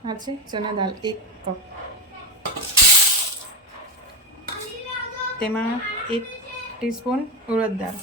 આ છે ચણા દાળ 1 કપ, તેમાં 1 ટીસ્પૂન ઉડદ દાળ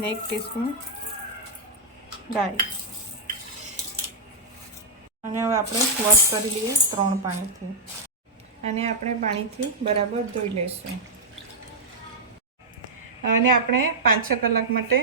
ને 1 ટીસ્પૂન રાઈ, અને હવે આપણે વોશ કરી લઈએ 3 પાણીથી, અને આપણે પાણીથી બરાબર ધોઈ લઈશું, અને આપણે 5-6 કલાક માટે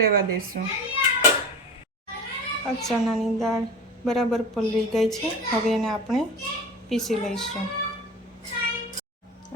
રહેવા દઈશું। આ ચણાની દાળ બરાબર પલળી ગઈ છે। હવે એને આપણે પીસી લઈશું,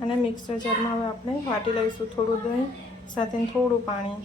અને મિક્સર જારમાં હવે આપણે વાટી લઈશું થોડું દહીં સાથે થોડું પાણી।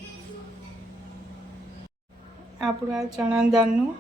આપણું આ ચણા દાળનું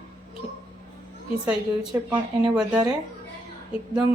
પીસાઈ ગયું છે, પણ એને વધારે એકદમ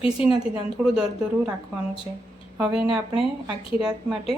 પીસી નથી દેવાનું, થોડું દરદરું રાખવાનું છે। હવે એને આપણે આખી રાત માટે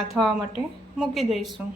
આથવા માટે મૂકી દઈશું।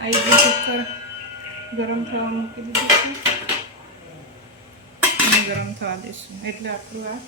આ ઇડલી કુકર ગરમ થવા મૂકી દીધું છે, અને ગરમ થવા દઈશું એટલે આપણું આ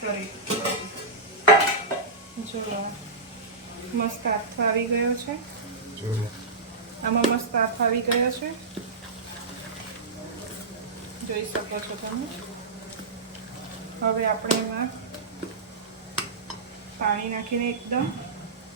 કરી જો મસ્ત આથો આવી ગયો છે। આમાં મસ્ત આથો આવી ગયો છે, જોઈ શકો છો તમે। હવે આપણે એમાં પાણી નાખીને એકદમ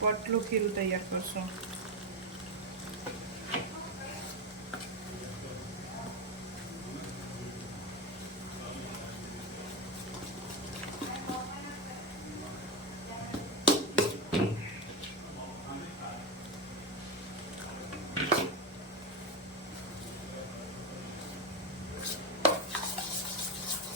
પતલું ખીરું તૈયાર કરશું।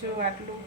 જો આટલું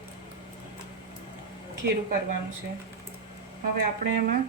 ખીરું કરવાનું છે। હવે આપણે એમાં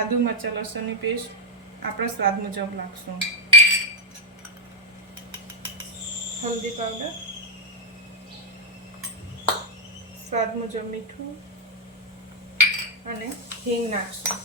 આદુ મરચાં લસણની પેસ્ટ આપણા સ્વાદ મુજબ નાખશું, હલ્દી પાવડર, સ્વાદ મુજબ મીઠું, અને હિંગ નાખશું।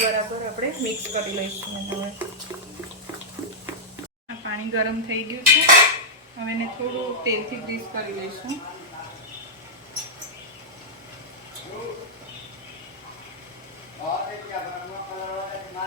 બરાબર આપણે મિક્સ કરી લઈશું। હવે પાણી ગરમ થઈ ગયું છે, હવે એને થોડું તેલથી ગ્રીસ કરી લઈશું।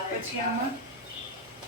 પછી આમાં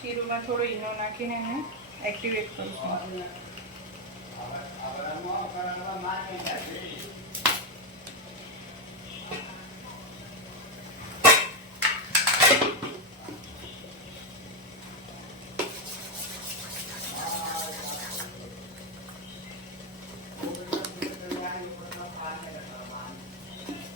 ખીરુંમાં થોડો ઈનો નાખીને એને એક્ટિવેટ કરીશું।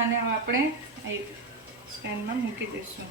અને આપણે એક સ્ટેન્ડમાં મૂકી દઈશું,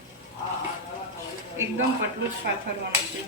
એકદમ પતલું જ પાથરવાનું છે।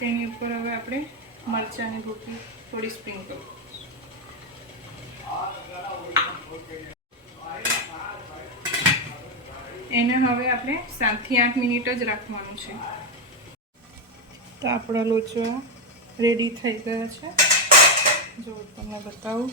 તેની ઉપર હવે આપણે મરચાંની ભૂકી થોડી સ્પ્રિંકલ, એને હવે આપણે 7 થી 8 મિનિટ જ રાખવાનું છે। તો આપણો લોચો રેડી થઈ ગયો છે, જો તમને બતાવું,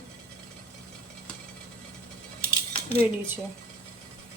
રેડી છે।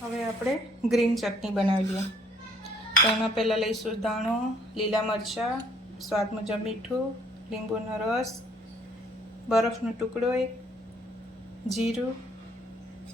હવે આપણે ગ્રીન ચટણી બનાવી લઈએ। તો એમાં પહેલાં લઈશું ધાણો, લીલા મરચાં, સ્વાદ મુજબ મીઠું, લીંબુનો રસ, બરફનો ટુકડો 1, જીરું,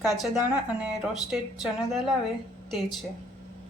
કાચા દાણા અને રોસ્ટેડ ચણા દાળ આવે તે છે।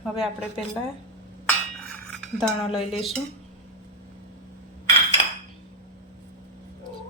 હવે આપણે પહેલાં ધાણો લઈ લઈશું,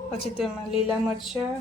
પછી તેમાં લીલા મરચાં,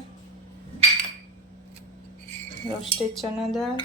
રોસ્ટેડ ચણા દાળ,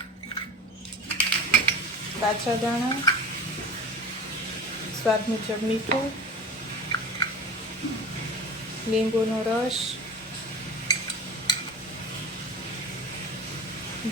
કાચા દાણા, સ્વાદ મુજબ મીઠું, લીંબુનો રસ,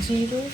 જીરું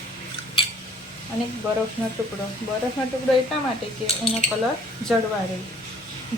અને બરફનો ટુકડો। બરફનો ટુકડો એટલા માટે કે એનો કલર જળવાઈ રહે,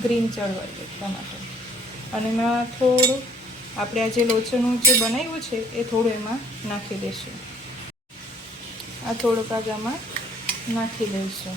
ગ્રીન જળવાઈ રહે એટલા માટે। અને એમાં થોડું આપણે આ જે લોચોનું જે બનાવ્યું છે એ થોડું એમાં નાખી દઈશું। આ થોડુંક જ આમાં નાખી દઈશું,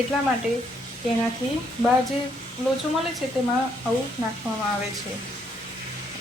એટલા માટે કે એનાથી બહાર જે લોચો મળે છે તેમાં આવું નાખવામાં આવે છે,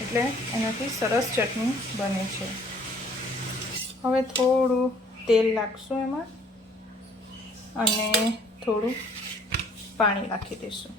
એટલે એનાથી સરસ ચટણી બને છે। હવે થોડું તેલ નાખશું એમાં અને થોડું પાણી નાખી દઈશું.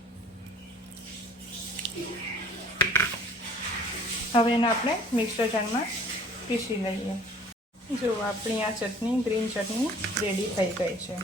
હવે એને આપણે મિક્સર જારમાં પીસી લઈએ. જો આપણી આ ચટણી, ગ્રીન ચટણી રેડી થઈ ગઈ છે.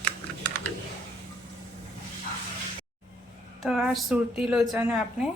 તો આ સુરતી લોચાને આપણે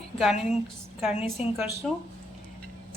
ગાર્નિશિંગ કરશું.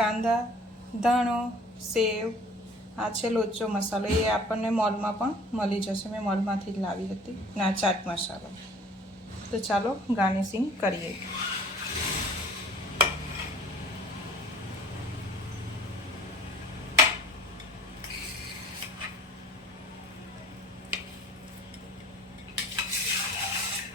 કાંદા, ધાણો, સેવ, આ છે લોચો મસાલો. એ આપણને મોલમાં પણ મળી જશે. મેં મોલમાંથી જ લાવી હતી. ના, ચાટ મસાલો. તો ચાલો ગાર્નિશિંગ કરીએ.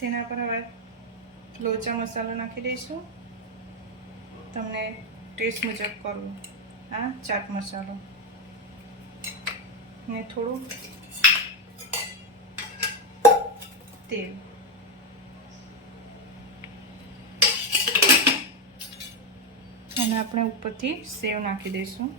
તેના પર હવે લોચા મસાલો નાખી દઈશું. તમને ટેસ્ટ મુજબ કરવું. આ ચાટ મસાલો ને થોડું તેલ. અને આપણે ઉપરથી સેવ નાખી દઈશું.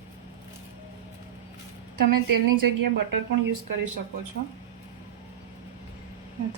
તમે તેલની જગ્યાએ બટર પણ યુઝ કરી શકો છો.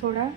થોડા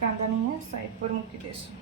કાંદાની સાઈડ પર મૂકી દઈશું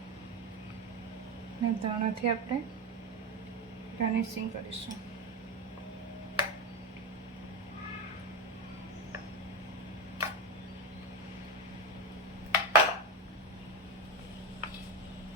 અને ધાણાથી આપણે ગાર્નિશિંગ કરીશું.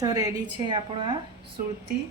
તો રેડી છે આપણો આ સુરતી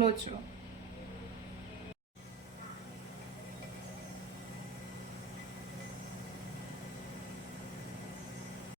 લોચો.